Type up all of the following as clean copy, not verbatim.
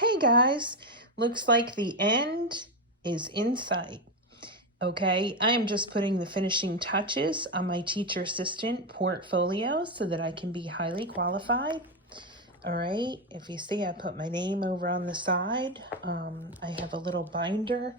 Hey guys, looks like the end is in sight. Okay, I am just putting the finishing touches on my teacher assistant portfolio so that I can be highly qualified. All right, if you see, I put my name over on the side. I have a little binder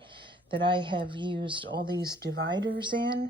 that I have used all these dividers in,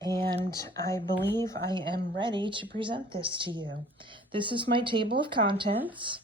and I believe I am ready to present this to you. This is my table of contents.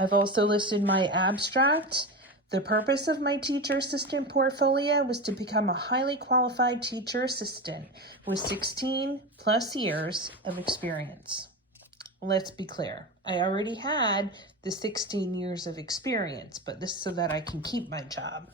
I've also listed my abstract. The purpose of my teacher assistant portfolio was to become a highly qualified teacher assistant with 16 plus years of experience. Let's be clear, I already had the 16 years of experience, but this is so that I can keep my job.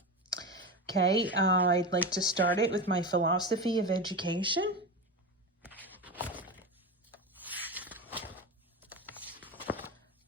Okay, I'd like to start it with my philosophy of education.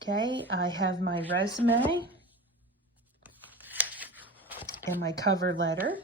Okay, I have my resume and my cover letter.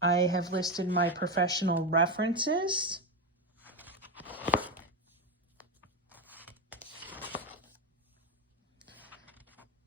I have listed my professional references.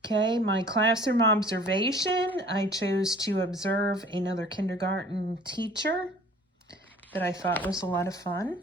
Okay, my classroom observation. I chose to observe another kindergarten teacher that I thought was a lot of fun.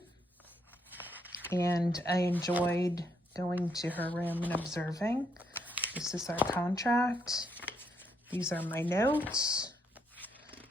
And I enjoyed going to her room and observing. This is our contract. These are my notes.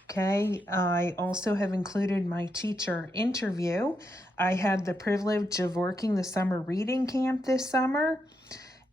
Okay, I also have included my teacher interview. I had the privilege of working the summer reading camp this summer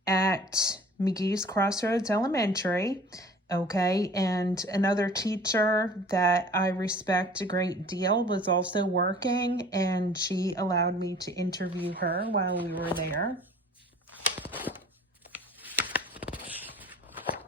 at McGee's Crossroads Elementary. Okay, and another teacher that I respect a great deal was also working, and she allowed me to interview her while we were there.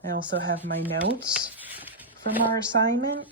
I also have my notes from our assignment.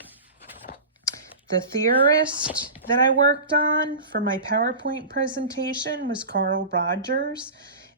The theorist that I worked on for my PowerPoint presentation was Carl Rogers,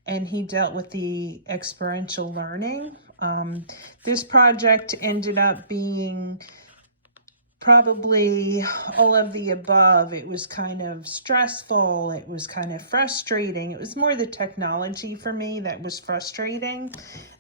and he dealt with the experiential learning. This project ended up being probably all of the above. It was kind of stressful. It was kind of frustrating. It was more the technology for me that was frustrating.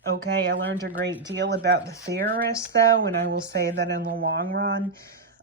Okay, I learned a great deal about the theorist though, and I will say that in the long run,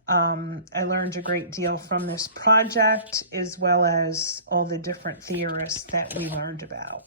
I learned a great deal from this project as well as all the different theorists that we learned about.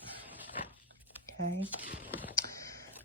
Okay.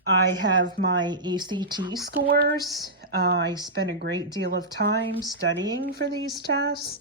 I have my ACT scores. I spent a great deal of time studying for these tests.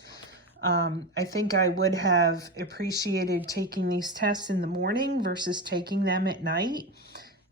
I think I would have appreciated taking these tests in the morning versus taking them at night,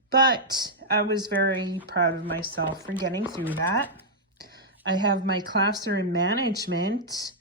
but I was very proud of myself for getting through that. I have my classroom management,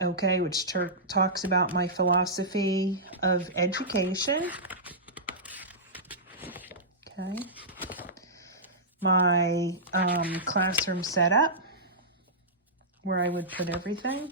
okay, which talks about my philosophy of education. Okay. My classroom setup, where I would put everything.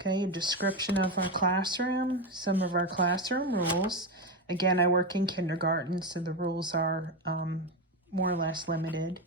Okay, a description of our classroom, some of our classroom rules. Again, I work in kindergarten, so the rules are more or less limited.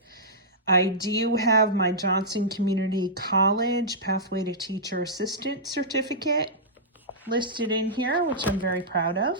I do have my Johnson Community College Pathway to Teacher Assistant certificate listed in here, which I'm very proud of.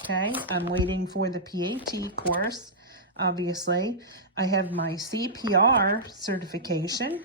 Okay, I'm waiting for the PAT course, obviously. I have my CPR certification.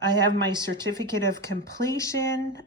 I have my certificate of completion.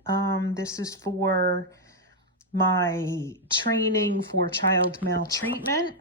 This is for my training for child maltreatment.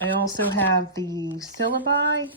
I also have the syllabi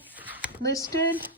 listed,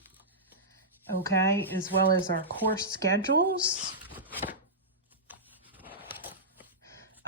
okay, as well as our course schedules.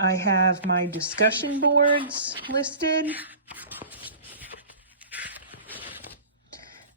I have my discussion boards listed.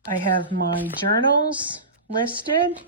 I have my journals listed.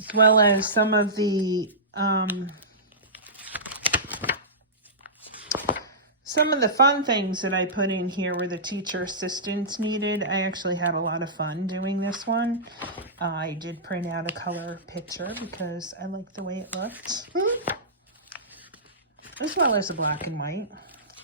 As well as some of the fun things that I put in here were the teacher assistants needed. I actually had a lot of fun doing this one. I did print out a color picture because I like the way it looked, as well as a black and white.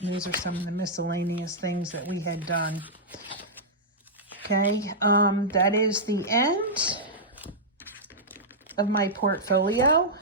And those are some of the miscellaneous things that we had done. Okay, that is the end of my portfolio.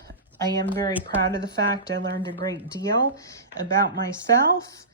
I am very proud of the fact I learned a great deal about myself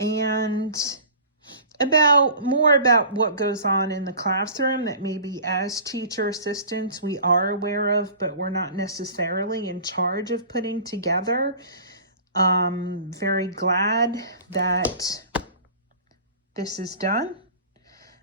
and more about what goes on in the classroom that maybe as teacher assistants we are aware of, but we're not necessarily in charge of putting together. Very glad that this is done.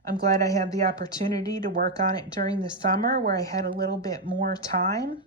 I'm glad I had the opportunity to work on it during the summer where I had a little bit more time.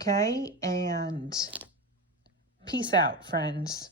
Okay, and peace out, friends.